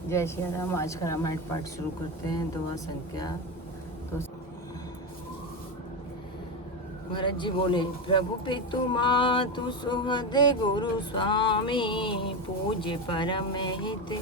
जय श्री राम। आज का रामायण पाठ शुरू करते हैं। दोहा संख्या तो भरत जी बोले, प्रभु पितु मातु सुहृद गुरु स्वामी, पूज्य परम हित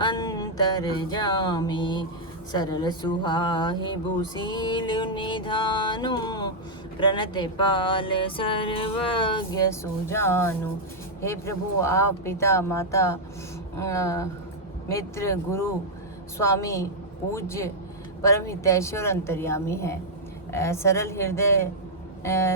अंतर जामी, सरल सुहाहि भूशील निधानु, प्रणत पाल सर्वज्ञ सुजानु। हे प्रभु, आप पिता माता मित्र गुरु स्वामी पूज्य परम हितैषी और अंतर्यामी हैं। सरल हृदय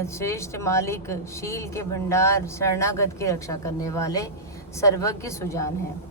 श्रेष्ठ मालिक, शील के भंडार, शरणागत की रक्षा करने वाले सर्वज्ञ सुजान हैं।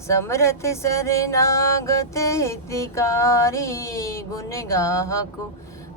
समरथ शरणागत हितकारी, गुण गाहक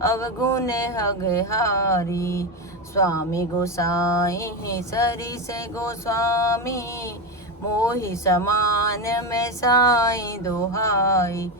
अवगुण हगहारी, स्वामी गोसाई सरिस गोस्वामी, मोहि समान में साई दोहाई।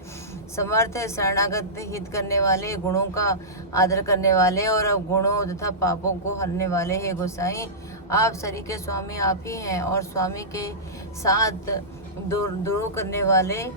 समर्थ शरणागत हित करने वाले, गुणों का आदर करने वाले और गुणों तथा पापों को हरने वाले हे गोसाई, आप सरी के स्वामी आप ही हैं और स्वामी के साथ दूर करने वाले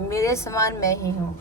मेरे समान मैं ही हूँ।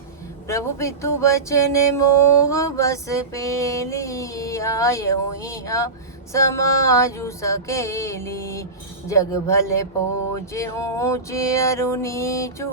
प्रभु पितु बचन मोह बस पेली, आयहु यहाँ समाजु सकेली, जग भले पहुँचे ऊँचे अरु नीचू,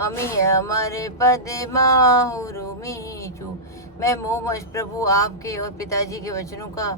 अमी हमारे पद माहुरु मीचू। मैं मोहवश प्रभु आपके और पिताजी के वचनों का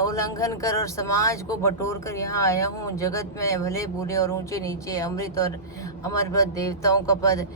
उल्लंघन कर और समाज को बटोर कर यहाँ आया हूँ। जगत में भले बुरे और ऊंचे नीचे, अमृत और अमर पद, देवताओं का पद,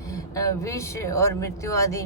विष और मृत्यु आदि।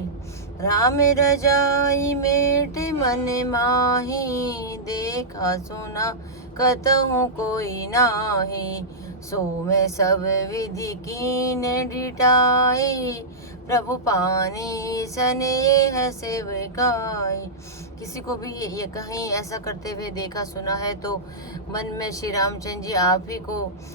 राम रजाई मेट मन माही, देखा सुना कतहु कोई नाही, सो मैं सब विधि कीन डिटाई, प्रभु पानी स्नेह सेवकाई। किसी को भी ये कहीं ऐसा करते हुए देखा सुना है तो मन में श्री रामचंद्र जी आप ही को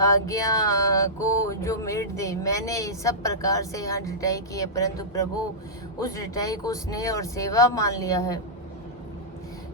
आज्ञा को जो मेट दे। मैंने सब प्रकार से यहाँ डिटाई की है, परंतु प्रभु उस डिटाई को स्नेह और सेवा मान लिया है।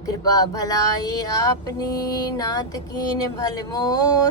कृपा भलाई आपनी नाथ कीन भल मोर,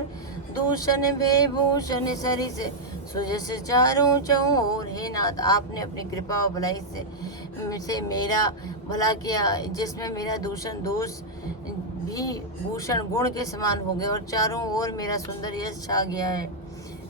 दूषण भे भूषण सरिस सुजस चारों चौर। हे नाथ, आपने अपनी कृपा और भलाई से मेरा भला किया, जिसमें मेरा दूषण दोष भी भूषण गुण के समान हो गए और चारों ओर मेरा सुंदर यश छा गया है।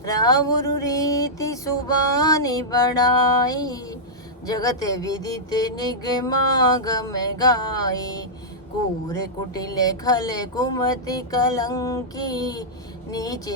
रावुरु रीति सुबानी बढ़ाई, जगत विदित निगमागम गाई, कूर कुटिल खल कुमति कलंकी, नीच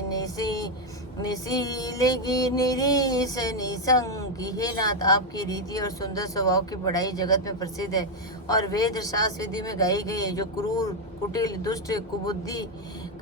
निसीलेगी निरीस निसंकी। हे नाथ, आपकी रीति और सुंदर स्वभाव की बढ़ाई जगत में प्रसिद्ध है और वेद शास्त्र विधि में गाई गई है। जो क्रूर कुटिल दुष्ट कुबुद्धि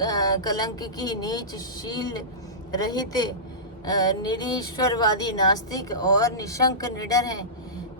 कलंक की, नीच शील रहित निरीश्वरवादी नास्तिक और निशंक निडर हैं,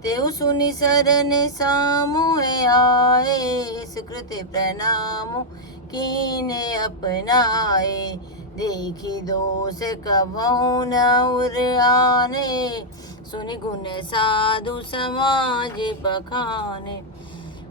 तेउ सुनि शरण सामुहे आए, सुकृत प्रणाम कीने अपनाए, देखी दोष कभौ न उर आने, सुनि गुण साधु समाज बखाने।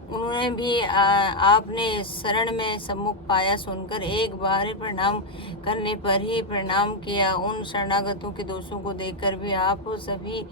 उन्होंने भी आपने शरण में सम्मुख पाया सुनकर एक बार प्रणाम करने पर ही प्रणाम किया। उन शरणागतों के दोषों को देखकर भी आप सभी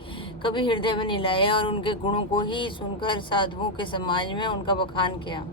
कभी हृदय में नहीं लाए और उनके गुणों को ही सुनकर साधुओं के समाज में उनका बखान किया।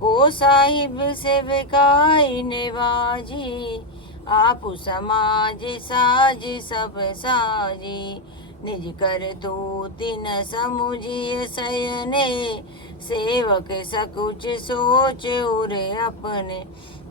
को साहिब से बेकाई नेवाजी, आप समाज साज सब साजी, निज कर तो तिन समुझिय सयने, सेवक सकुच सोच उरे अपने।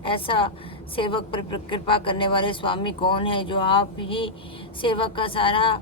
ऐसा सेवक पर कृपा करने वाले स्वामी कौन है, जो आप ही सेवक का सारा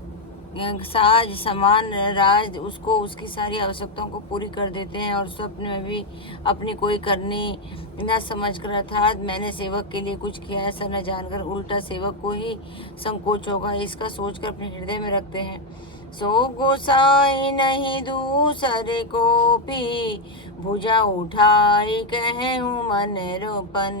साज समान राज उसको उसकी सारी आवश्यकताओं को पूरी कर देते हैं और स्वप्न में भी अपनी कोई करनी न समझकर, अर्थात मैंने सेवक के लिए कुछ किया ऐसा न जानकर, उल्टा सेवक को ही संकोच होगा इसका सोचकर अपने हृदय में रखते हैं। सो गोसाई नहीं दूसरे को भी, भुजा उठाई कहूँ मन रोपन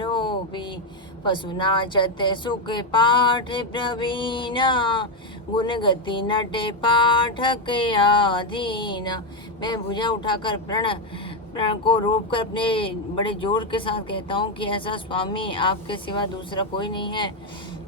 रोपी, पशु नाचत सुख पाठ प्रवीणा, गुण गति नटे पाठक आधीना। मैं भुजा उठाकर प्रण को रोक कर अपने बड़े जोर के साथ कहता हूँ कि ऐसा स्वामी आपके सिवा दूसरा कोई नहीं है।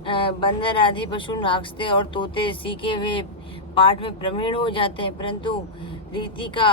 बंदर आदि पशु नाचते और तोते सीखे हुए पाठ में प्रवीण हो जाते हैं, परंतु रीति का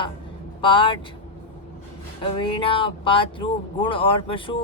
पाठ वीणा पात रूप गुण और पशु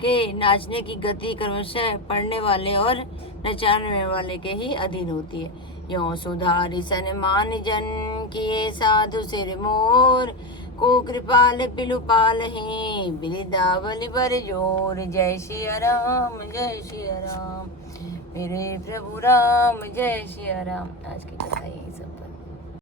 के नाचने की गति क्रमशः पढ़ने वाले और नचाने वाले के ही अधीन होती है। यो सुधारि सन्मान जन किए साधु सिर मोर, को कृपाल पिलुपाल ही बिरदावली बर जोर। जय सिया राम जय सिया राम, मेरे प्रभु राम जय सिया राम। आज की कथा यही सब।